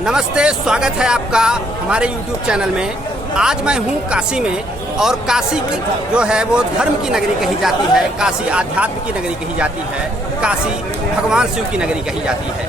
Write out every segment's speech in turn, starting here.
नमस्ते, स्वागत है आपका हमारे YouTube चैनल में। आज मैं हूँ काशी में और काशी की जो है वो धर्म की नगरी कही जाती है, काशी आध्यात्म की नगरी कही जाती है, काशी भगवान शिव की नगरी कही जाती है।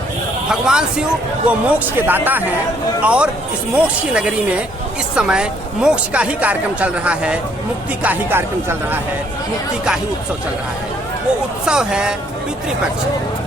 भगवान शिव वो मोक्ष के दाता हैं और इस मोक्ष की नगरी में इस समय मोक्ष का ही कार्यक्रम चल रहा है, मुक्ति का ही कार्यक्रम चल रहा है, मुक्ति का ही उत्सव चल रहा है। वो उत्सव है पितृपक्ष।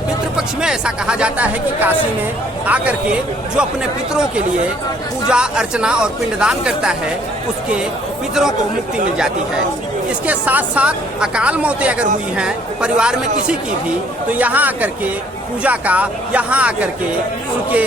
पितृपक्ष में ऐसा कहा जाता है कि काशी में आकर के जो अपने पितरों के लिए पूजा अर्चना और पिंडदान करता है उसके पितरों को मुक्ति मिल जाती है। इसके साथ साथ अकाल मौतें अगर हुई हैं परिवार में किसी की भी, तो यहाँ आकर के पूजा का, यहाँ आकर के उनके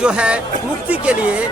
जो है मुक्ति के लिए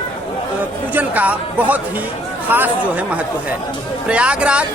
पूजन का बहुत ही खास जो है महत्व है। प्रयागराज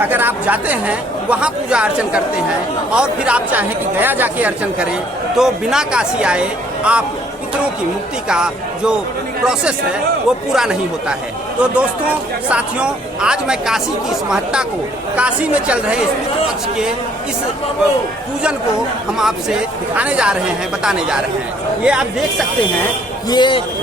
अगर आप जाते हैं वहाँ पूजा अर्चन करते हैं और फिर आप चाहें कि गया जाके अर्चन करें तो बिना काशी आए आप पितरों की मुक्ति का जो प्रोसेस है वो पूरा नहीं होता है। तो दोस्तों, साथियों, आज मैं काशी की इस महत्ता को, काशी में चल रहे इस पितृपक्ष के इस पूजन को हम आपसे दिखाने जा रहे हैं, बताने जा रहे हैं। ये आप देख सकते हैं, ये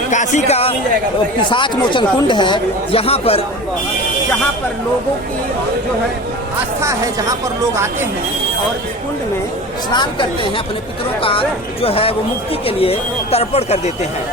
काशी का पिशाच मोचन कुंड है। जहाँ पर लोगों की जो है आस्था है, जहाँ पर लोग आते हैं और इस कुंड में स्नान करते हैं, अपने पितरों का जो है वो मुक्ति के लिए तर्पण कर देते हैं।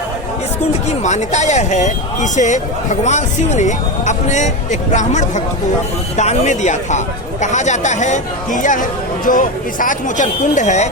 इस कुंड की मान्यता यह है कि इसे भगवान शिव ने अपने एक ब्राह्मण भक्त को दान में दिया था। कहा जाता है कि यह जो पिशाच मोचन कुंड है,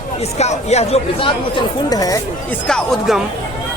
इसका उद्गम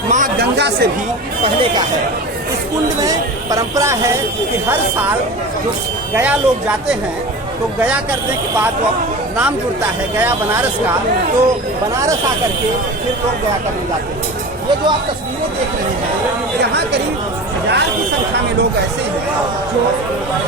माँ गंगा से भी पहले का है। इस कुंड में परंपरा है कि हर साल जो गया लोग जाते हैं तो गया करने के बाद वो नाम जुड़ता है गया बनारस का, तो बनारस आकर के फिर लोग गया करने जाते हैं। ये जो आप तस्वीरें देख रहे हैं, यहाँ करीब 1000 की संख्या में लोग ऐसे हैं जो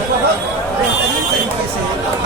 बहुत बेहतरीन तरीके से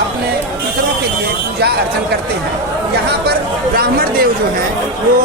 अपने पितरों के लिए पूजा अर्चन करते हैं। यहाँ पर ब्राह्मण देव जो हैं वो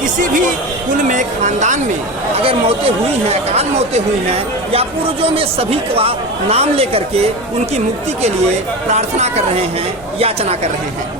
किसी भी कुल में, खानदान में अगर मौतें हुई हैं, अकाल मौतें हुई हैं या पूर्वजों में, सभी का नाम लेकर के उनकी मुक्ति के लिए प्रार्थना कर रहे हैं, याचना कर रहे हैं।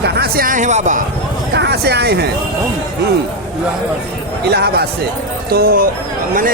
कहाँ से आए हैं बाबा? कहाँ से आए हैं? इलाहाबाद से। तो मैंने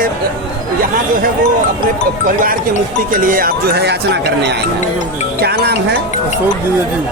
यहाँ जो है वो अपने परिवार की मुक्ति के लिए आप जो है याचना करने आए हैं। क्या नाम है? अशोक द्विवेदी।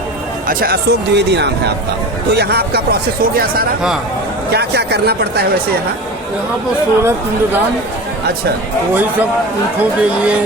अच्छा, अशोक द्विवेदी नाम है आपका। तो यहाँ आपका प्रोसेस हो गया सारा? हाँ। क्या क्या करना पड़ता है वैसे यहाँ? यहाँ पर 16 पिंडदान। अच्छा। वही सब पुरखों के लिए,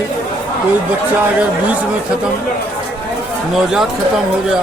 कोई बच्चा अगर बीच में खत्म, नवजात खत्म हो गया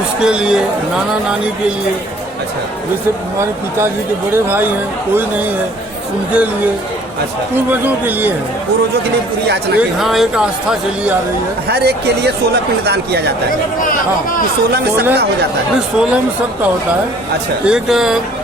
उसके लिए, नाना नानी के लिए। अच्छा। जैसे हमारे पिताजी के बड़े भाई हैं, कोई नहीं है, उनके लिए। अच्छा। पूर्वजों के लिए है, पूर्वजों के लिए पूरी याचना एक, हाँ, एक आस्था चली आ रही है। हर एक के लिए 16 पिंडदान किया जाता है। हाँ, कि 16 में सबका हो जाता है? 16 में सबका होता है। अच्छा। एक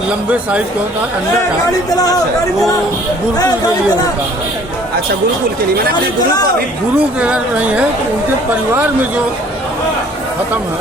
लंबे साइज का होता है अंडा का, वो गुरुकुल के लिए होता है। अच्छा, गुरुकुल के लिए, मैंने अपने गुरु को भी। गुरु के अगर नहीं है तो उनके परिवार में जो खत्म है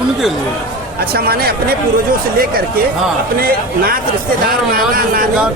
उनके लिए। अच्छा, माने अपने पूर्वजों से लेकर के, हाँ, अपने नात रिश्तेदार, नाना नानी, हाँ,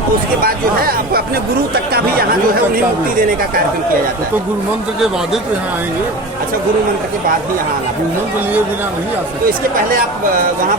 तो उसके बाद जो है आप अपने गुरु तक का भी यहाँ जो है उन्हें मुक्ति देने का कार्यक्रम किया जाता है। तो गुरु मंत्र के बाद ही तो यहाँ आएंगे। अच्छा, गुरु मंत्र के बाद ही यहाँ आना। गुरु मंत्र लिए बिना नहीं आ तो सकते। इसके पहले आप वहाँ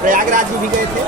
प्रयागराज भी गए थे?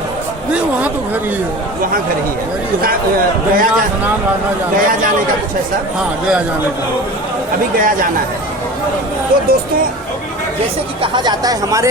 नहीं, वहाँ तो घर ही है। वहाँ घर ही है। गया गया जाने का कुछ ऐसा? हाँ, गया जाने का अभी गया जाना है। तो दोस्तों, जैसे कि कहा जाता है हमारे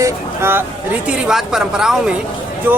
रीति रिवाज परंपराओं में, जो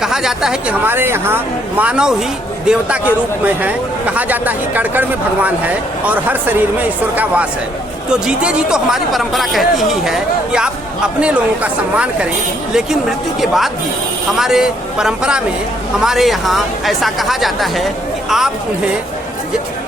कहा जाता है कि हमारे यहाँ मानव ही देवता के रूप में है। कहा जाता है कि कण-कण में भगवान है और हर शरीर में ईश्वर का वास है। तो जीते जी तो हमारी परंपरा कहती ही है कि आप अपने लोगों का सम्मान करें, लेकिन मृत्यु के बाद भी हमारे परंपरा में, हमारे यहाँ ऐसा कहा जाता है कि आप उन्हें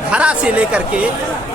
धरा से लेकर के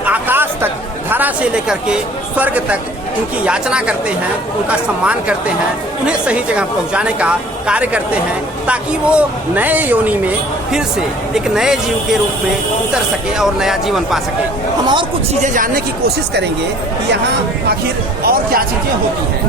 आकाश तक, धरा से लेकर के स्वर्ग तक उनकी याचना करते हैं, उनका सम्मान करते हैं, उन्हें सही जगह पहुंचाने का कार्य करते हैं, ताकि वो नए योनि में फिर से एक नए जीव के रूप में उतर सके और नया जीवन पा सके। हम और कुछ चीज़ें जानने की कोशिश करेंगे कि यहाँ आखिर और क्या चीज़ें होती हैं।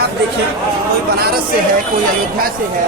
आप देखें, कोई बनारस से है, कोई अयोध्या से है,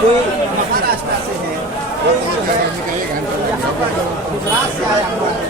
कोई महाराष्ट्र से है, कोई जो है यहाँ पर गुजरात से आया हुआ है।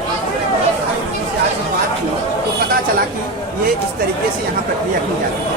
से आज बात की तो पता चला कि ये इस तरीके से यहाँ प्रक्रिया की जाती है।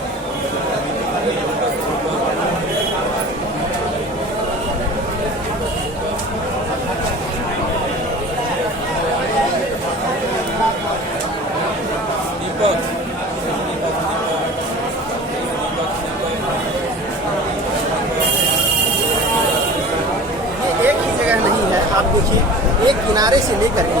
एक ही जगह नहीं है, आप देखिए एक किनारे से लेकर के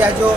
यह जो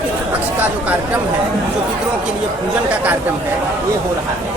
पितृपक्ष का जो कार्यक्रम है, जो पितरों के लिए पूजन का कार्यक्रम है, ये हो रहा है। हम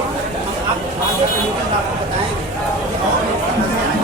आप आगे आपको बताएंगे कि और लोग कहाँ से आए हैं।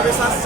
अविश्वास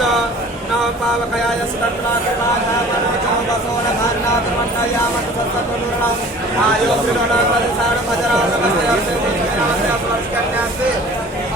न पावकयाय सुतत्वात्माना मनोजो वसोरधारणात् मण्डयामत् सत्सत्तनुरणम् आयोग्रिणोणपरिसार भजरासमस्तयस्य पुष्टिनास्य स्वर्गकन्यास्ते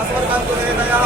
अस्वर्गन्तुरेतयः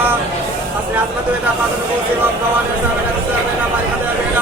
अस्यात्मद्वेदापादनुकोशिव भवानिर्सर्वेण परिहदवेण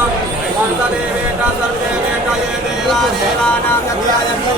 वंशदेवेन सर्वदेवेन ये देवा देवानां यज्ञायन्ति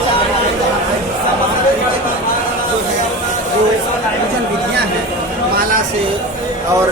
जो पूजन विधियाँ हैं, माला से और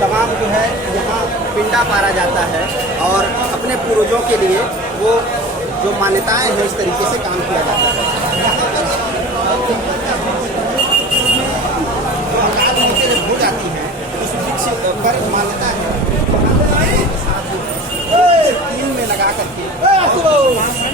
तमाम जो है यहाँ पिंडा पारा जाता है और अपने पूर्वजों के लिए वो जो मान्यताएं हैं इस तरीके से काम किया जाता है। जो अकाल होते जब हो जाती हैं उस वृक्ष पर मान्यता है तीन में लगा करके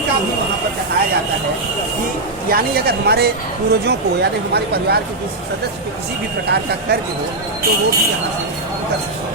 का भी वहाँ पर दिखाया जाता है कि यानी अगर हमारे पूर्वजों को यानी हमारे परिवार के किसी सदस्य को किसी भी प्रकार का कर्ज हो तो वो भी यहाँ से कर सकते हैं।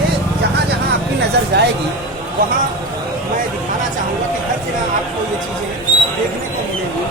ये जहाँ जहाँ आपकी नज़र जाएगी वहाँ मैं दिखाना चाहूँगा कि हर जगह आपको ये चीज़ें देखने को मिलेंगी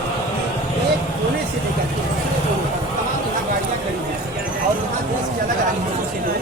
कि एक कोने से लेकर के दूसरे कोने तक तमाम यहाँ गाड़ियाँ खड़ी हैं और यहाँ देश के अलग अलग हिस्सों से लोग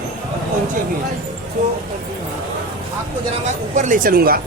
पहुँचे हुए हैं। तो आपको जरा मैं ऊपर ले चलूँगा।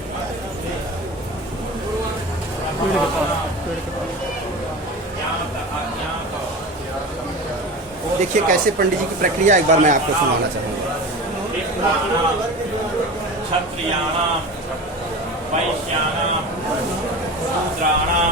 देखिए कैसे पंडित जी की प्रक्रिया एक बार मैं आपको सुनाना चाहूँगा। क्षत्रियाणां वैश्यानां शूद्राणां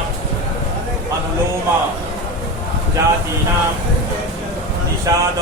अनुलोम जातीनां निषाद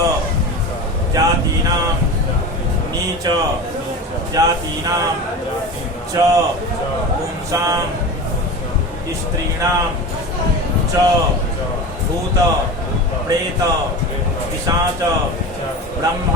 जातीनां नीच जातीनां च पुंसां स्त्रीणां च भूत प्रेत पिशाच ब्रह्म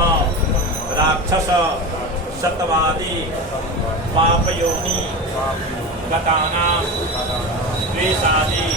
राक्षस सतवादी पापयोनि गतानां द्वेषादि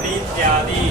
प्रीत्यादि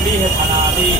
गृहधनादि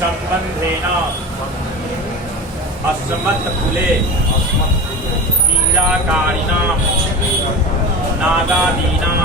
संबंधेन अस्मत्कुले पीडाकारिणां नागादीनां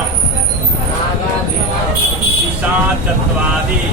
पिशाचत्वादि।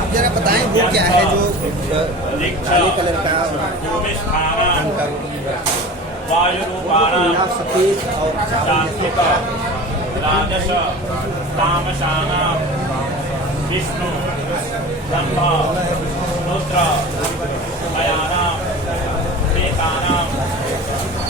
आप जरा बताएं वो क्या है जो काले कलर का वायुरूपाणां सफेद और सात्विक राजस तामसानां विष्णु ब्रह्म रुद्र मयानां प्रेतानां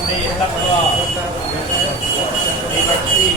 प्रेतत्व विभक्ति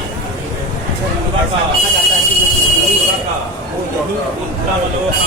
उत्तमलोक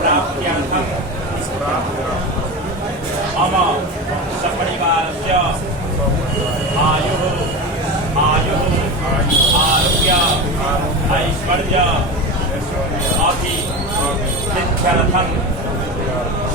प्राप्त्यर्थं मम सपरिवारस्य आयुः आरोग्य ऐश्वर्य अभिवृद्ध्यर्थं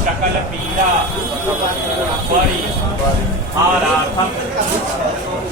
सकल पीड़ा परिहारार्थं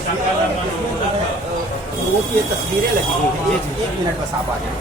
सकल मनोरथ। लोगों की ये तस्वीरें लगी हुई हैं। ये एक मिनट बस आप आ जाएं।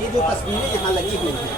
ये जो तस्वीरें यहाँ लगी हुई हैं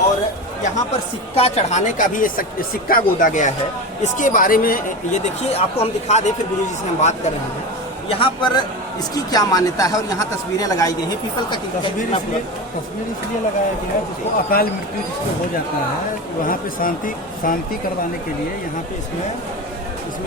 और यहाँ पर सिक्का चढ़ाने का भी ये सिक्का गोदा गया है। इसके बारे में ये देखिए, आपको हम दिखा दें, फिर गुरु जी से हम बात कर रहे हैं। यहाँ पर इसकी क्या मान्यता है और यहाँ तस्वीरें लगाई गई हैं पीपल का तस्वीर इसलिए लगाया गया है जिसको अकाल मृत्यु जिसको हो जाता है वहाँ पे शांति करवाने के लिए यहाँ पे इसमें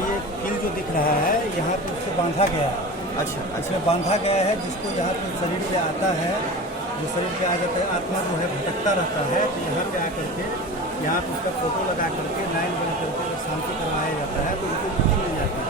ये किल जो दिख रहा है यहाँ पे उससे बांधा गया है। अच्छा इसमें बांधा गया है जिसको यहाँ पे शरीर पे आता है, जो शरीर पे आ जाता है, आत्मा जो है भटकता रहता है, तो यहाँ पे आकर के यहाँ पे उसका फोटो लगा करके लाइन बना करके अगर शांति करवाया जाता है तो उनको मुक्ति मिल जाती है।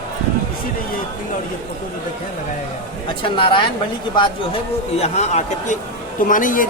इसीलिए ये किल और ये फोटो जो देखें लगाया गया है। अच्छा, नारायण बलि के बाद जो है वो यहाँ आकर के तो माने ये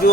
जो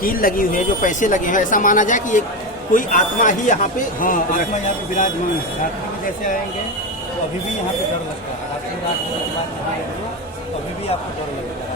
कील लगी हुई है, जो पैसे लगे हैं, ऐसा माना जाए कि एक कोई आत्मा ही यहाँ पे हाँ, आत्मा यहाँ पे विराजमान है। रात्रि में जैसे आएंगे तो अभी भी यहाँ पे डर लगता है। रात्रि में 8 बजे के बाद यहाँ आएंगे तो अभी भी आपको डर लगेगा।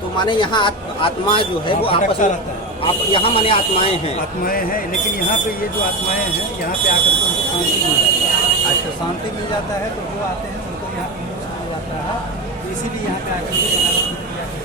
तो माने यहाँ आत्मा जो है वो आपस में रहता है। आप यहाँ माने आत्माएं हैं। आत्माएं हैं, लेकिन यहाँ पे ये जो आत्माएं हैं यहाँ पे आकर के उनको शांति मिल जाती है। अच्छा, शांति मिल जाता है तो जो आते हैं उनको यहाँ पे मोक्ष मिल जाता है। तो इसीलिए यहाँ पे आकर के बनारस में क्रिया की।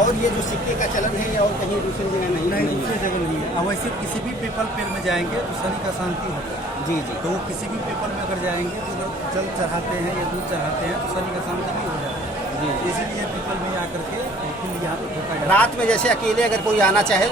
और ये जो सिक्के का चलन है ये और कहीं दूसरी जगह नहीं दूसरी जगह नहीं है। अब वैसे किसी भी पीपल पेड़ में जाएंगे तो शनि का शांति होता है। जी। तो वो किसी भी पीपल में अगर जाएंगे तो लोग जल चढ़ाते हैं या दूध चढ़ाते हैं तो शनि का शांति भी हो जाता है। जी, इसीलिए पीपल में आकर के फिर यहाँ पे ठोका जाता है। रात में जैसे अकेले अगर कोई आना चाहे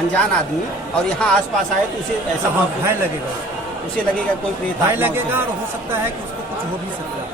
अनजान आदमी और यहाँ आसपास आए तो उसे ऐसा भय लगेगा, उसे लगेगा कोई प्रेत भय लगेगा और हो सकता है कि उसको कुछ हो भी सकता है।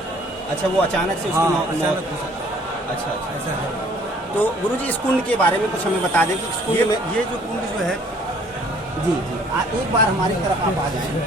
अच्छा, वो अचानक से हाँ, उसकी अचानक हो सकता है। अच्छा, ऐसा है। तो गुरुजी इस कुंड के बारे में कुछ हमें बता दें कि इस कुंड में ये जो कुंड जो है जी एक बार हमारी तरफ आप आ जाएं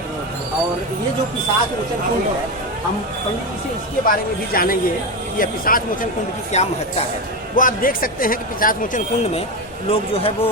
और ये जो पिशाच मोचन कुंड है हम पंडित जी से इसके बारे में भी जानेंगे कि यह पिशाच मोचन कुंड की क्या महत्ता है। वो आप देख सकते हैं कि पिशाच मोचन कुंड में लोग जो है वो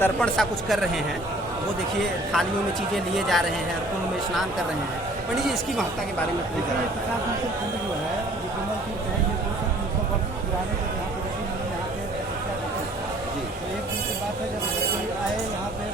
तर्पण सा कुछ कर रहे हैं। वो देखिए थालियों में चीज़ें लिए जा रहे हैं और कुंड में स्नान कर रहे हैं। पंडित जी इसकी महत्ता के बारे में अपनी पिशाच मोचन कुंड जो है ये विमल की है, ये 200-300 वर्ष पुराने जब यहाँ पे ऋषि मुनि यहाँ पे तपस्या करते थे। जी। तो एक दिन की बात है जब कोई आए यहाँ पे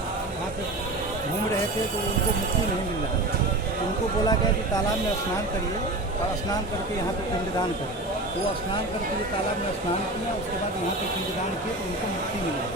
घूम रहे थे तो उनको मुक्ति नहीं मिल रहा था। उनको बोला गया कि तालाब में स्नान करिए और स्नान करके यहाँ पे पिंडदान करिए। वो स्नान करके तालाब में स्नान किया, उसके बाद यहाँ पे पिंडदान किए तो उनको मुक्ति मिला।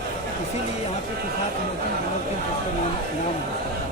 इसीलिए यहाँ पे पिशाच मोचन विमल की जिसका नाम होता है।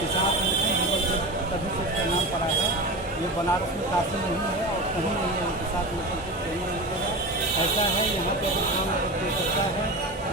पिशाच मोचन विमल की तभी से उसका नाम पड़ा है। ये बनारस में काशी नहीं है और कहीं नहीं है। पिशाच मोचन कुछ कहीं नहीं मिलेगा। ऐसा है यहाँ पे अगर काम अगर कोई करता है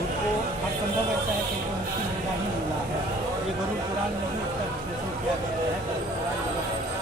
उसको हर संभव ऐसा है कि उनको मुक्ति मिलना ही मिलना है। ये गरुड़ पुराण में भी इसका विश्लेषण किया गया है। गरुड़ पुराण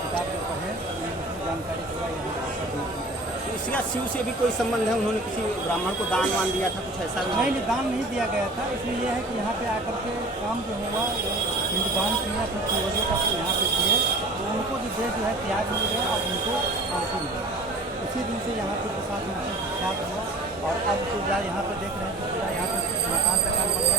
किताब में पढ़ें उसमें जानकारी पूरा यहाँ तो इसका शिव से भी कोई संबंध है? उन्होंने किसी ब्राह्मण को दान वान दिया था, कुछ ऐसा नहीं, दान नहीं दिया गया था। इसलिए यह है कि यहाँ पे आकर के काम जो हुआ वो पिंडदान किया फिर पूर्वजों का यहाँ पे किए तो उनको जो देह जो है त्याग मिल गया और उनको शांति मिल गया। उसी दिन से यहाँ पे प्रसाद विख्यात हुआ और अब तो यहाँ पे देख रहे हैं तो पूरा यहाँ पे मकान का काम बन गया।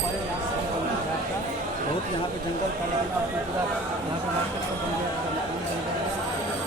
पहले यहाँ से बन गया था, बहुत यहाँ पे जंगल था, लेकिन अब तो पूरा यहाँ पे मार्केट सब बन गया, पूरा मकान बन गया।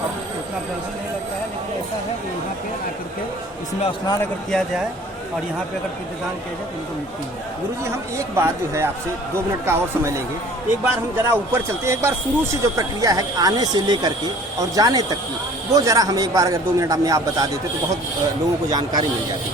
अब उतना डर भी नहीं लगता है, लेकिन ऐसा है कि यहाँ पे आकर के इसमें स्नान अगर किया जाए और यहाँ पे अगर पिंडदान किया जाए तो उनको मुक्ति है। गुरुजी हम एक बार जो है आपसे 2 मिनट का और समय लेंगे। एक बार हम जरा ऊपर चलते हैं। एक बार शुरू से जो प्रक्रिया है आने से लेकर के और जाने तक की वो जरा हमें एक बार अगर 2 मिनट में आप बता देते तो बहुत लोगों को जानकारी मिल जाती।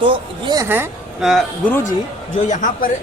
तो ये हैं गुरुजी जो यहाँ पर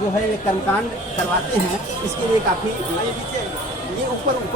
जो है ये कर्मकांड करवाते हैं। इसके लिए काफ़ी ये ऊपर हो एक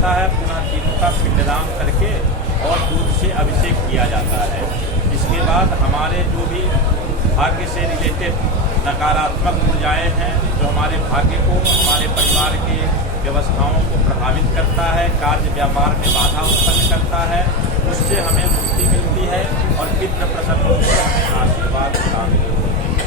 होता है, पुनः तीनों का पिंडदान करके और दूध से अभिषेक किया जाता है। इसके बाद हमारे जो भी भाग्य से रिलेटेड नकारात्मक ऊर्जाएँ हैं, जो हमारे भाग्य को, हमारे परिवार के व्यवस्थाओं को प्रभावित करता है, कार्य व्यापार में बाधा उत्पन्न करता है, उससे हमें मुक्ति मिलती है और पितृ प्रसन्न होकर हमें आशीर्वाद प्रदान करते हैं।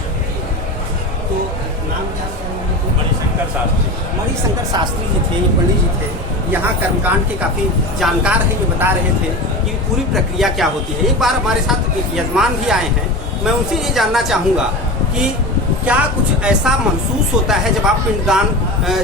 तो नाम क्या? मणिशंकर शास्त्री। मणिशंकर शास्त्री जी थे, ये पंडित जी थे, यहाँ कर्मकांड के काफ़ी जानकार हैं। ये बता रहे थे कि पूरी प्रक्रिया क्या होती है। एक बार हमारे साथ एक यजमान भी आए हैं, मैं उनसे ये जानना चाहूँगा कि क्या कुछ ऐसा महसूस होता है जब आप पिंडदान,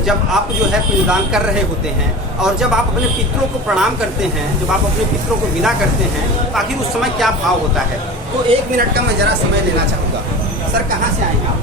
जब आप जो है पिंडदान कर रहे होते हैं और जब आप अपने पितरों को प्रणाम करते हैं, जब आप अपने पितरों को विदा करते हैं, तो आखिर उस समय क्या भाव होता है? तो 1 मिनट का मैं ज़रा समय लेना चाहूँगा। सर, कहाँ से आए हैं आप?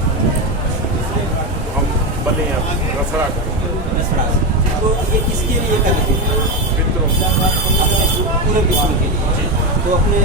हम बने रसड़ा का। तो ये किसके लिए कर रहे हैं? पितरों पूरे विश्व के लिए। तो अपने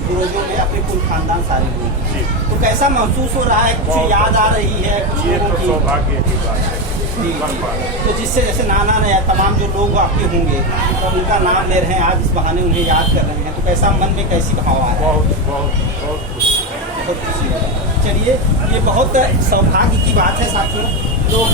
पूर्वजों में अपने कुल खानदान सारे लोगों की। तो कैसा महसूस हो रहा है? कुछ याद आ रही है कुछ ये लोगों तो की? सौभाग्य की बात है। जी। बन पा रहा है। तो जिससे जैसे नाना ने तमाम जो लोग आपके होंगे तो उनका नाम ले रहे हैं, आज इस बहाने उन्हें याद कर रहे हैं, तो कैसा मन में कैसी भाव आ रहा है? बहुत बहुत बहुत खुश। बहुत खुशी है। चलिए, ये बहुत सौभाग्य की बात है साथियों। लोग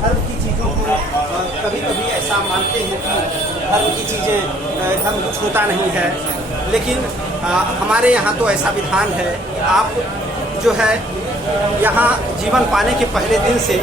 धर्म की चीज़ों को कभी कभी ऐसा मानते हैं कि धर्म की चीज़ें, धर्म कुछ होता नहीं है, लेकिन हमारे यहाँ तो ऐसा विधान है कि आप जो है यहाँ जीवन पाने के पहले दिन से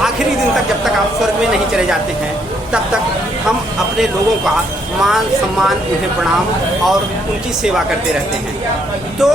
आखिरी दिन तक, जब तक आप स्वर्ग में नहीं चले जाते हैं, तब तक हम अपने लोगों का मान सम्मान, उन्हें प्रणाम और उनकी सेवा करते रहते हैं। तो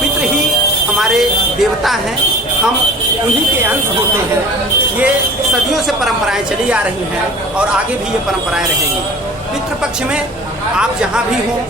पितृ ही हमारे देवता हैं, हम उन्हीं के अंश होते हैं। ये सदियों से परंपराएं चली आ रही हैं और आगे भी ये परंपराएं रहेंगी। पितृपक्ष में आप जहाँ भी हों,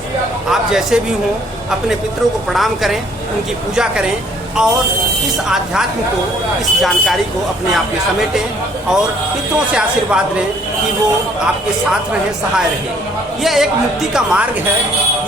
आप जैसे भी हों, अपने पितरों को प्रणाम करें, उनकी पूजा करें और इस आध्यात्म को, इस जानकारी को अपने आप में समेटें और पितरों से आशीर्वाद लें कि वो आपके साथ रहें, सहाय रहें। यह एक मुक्ति का मार्ग है,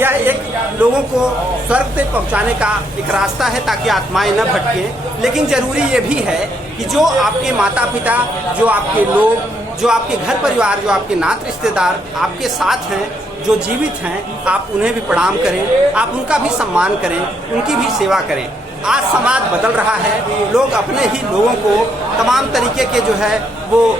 यह एक लोगों को स्वर्ग तक पहुंचाने का एक रास्ता है ताकि आत्माएं न भटकें। लेकिन ज़रूरी ये भी है कि जो आपके माता पिता, जो आपके लोग, जो आपके घर परिवार, जो आपके नात रिश्तेदार आपके साथ हैं, जो जीवित हैं, आप उन्हें भी प्रणाम करें, आप उनका भी सम्मान करें, उनकी भी सेवा करें। आज समाज बदल रहा है, लोग अपने ही लोगों को तमाम तरीके के जो है वो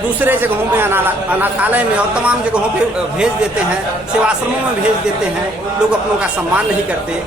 दूसरे जगहों में, अनाथालय में और तमाम जगहों पे भेज देते हैं, सेवाश्रमों में भेज देते हैं। लोग अपनों का सम्मान नहीं करते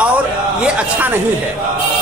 और ये अच्छा नहीं है।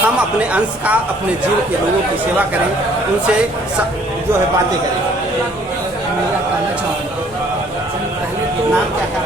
हम अपने अंश का, अपने जीव के लोगों की सेवा करें, उनसे जो है बातें करें। मेरा कहना चाहूँगा, पहले तो नाम क्या है?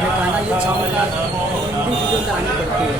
मैं कहना ये चाहूँगा हिंदी वीडियो करानी पड़ती है।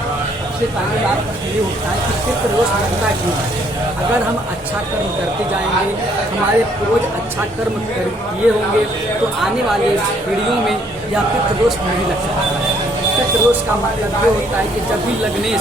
उससे पहले बात ये होता है कि पितृ रोज बनता क्यों है। अगर हम अच्छा कर्म करते जाएंगे, हमारे पूर्वज अच्छा कर्म किए होंगे, तो आने वाले पीढ़ियों में यह पितृ दोष नहीं लग सकता है। पितृ दोष का मतलब ये होता है कि जब भी लग्नेश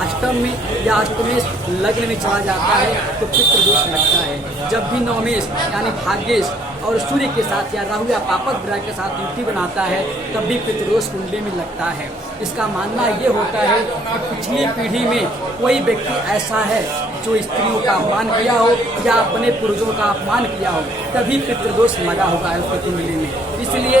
अष्टम में या अष्टमेश लग्न में चला जाता है तो पितृ दोष लगता है। जब भी नवमेश यानी भाग्येश और सूर्य के साथ या राहु या पापक ग्रह के साथ युति बनाता है तब भी पितृदोष कुंडली में लगता है। इसका मानना ये होता है कि पिछली पीढ़ी में कोई व्यक्ति ऐसा है जो स्त्रियों का अपमान किया हो या अपने पूर्वजों का अपमान किया हो, तभी पितृदोष लगा होगा है उसकी कुंडली में। इसलिए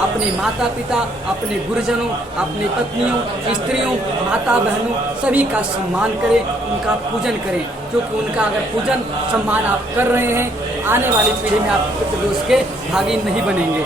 अपने माता पिता, अपने गुरुजनों, अपनी पत्नियों, स्त्रियों, माता बहनों सभी का सम्मान करें, उनका पूजन करें, क्योंकि उनका अगर पूजन सम्मान आप कर रहे हैं, आने वाली पीढ़ी में आप पितृदोष के भागी नहीं बनेंगे।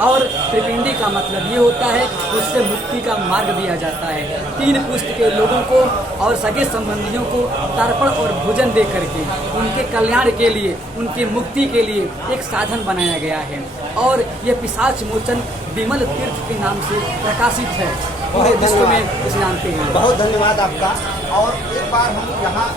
और त्रिपिंडी का मतलब ये होता है उससे मुक्ति का मार्ग दिया जाता है। 3 पुष्ट के लोगों को और सगे संबंधियों को तर्पण और भोजन दे करके उनके कल्याण के लिए, उनकी मुक्ति के लिए एक साधन बनाया गया है। और ये पिशाच मोचन विमल तीर्थ के नाम से प्रकाशित है, पूरे विश्व में इसे जानते हैं। बहुत धन्यवाद आपका। और एक बार हम यहाँ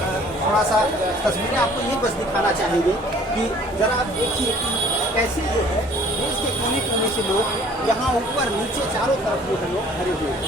थोड़ा सा तस्वीरें आपको ये बस दिखाना चाहेंगे कि जरा आप देखिए कि कैसे जो है देश के कोने कोने से लोग यहाँ ऊपर नीचे चारों तरफ जो है लोग भरे हुए हैं।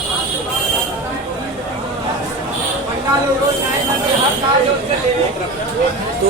तो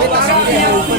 ये तस्वीरें हैं ऊपर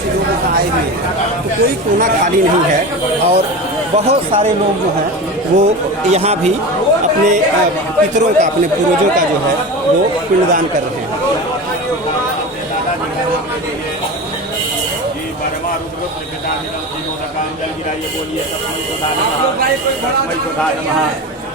से लोग यहाँ आए हुए हैं, तो कोई कोना खाली नहीं है और बहुत सारे लोग जो हैं वो यहाँ भी अपने पितरों का, अपने पूर्वजों का जो है वो पिंडदान कर रहे हैं। जी बरवा रुद्र पिता निरल जीवो नकाम जल गिराइए बोलिए तस्मै सुधा नमः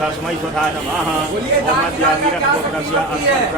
तस्मै सुधा नमः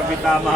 पितामह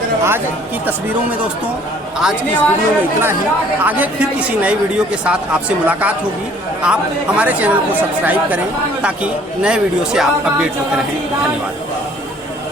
तो आज की तस्वीरों में दोस्तों, आज की इस वीडियो में इतना ही। आगे फिर किसी नई वीडियो के साथ आपसे मुलाकात होगी। आप हमारे चैनल को सब्सक्राइब करें ताकि नए वीडियो से आप अपडेट होते रहें। धन्यवाद।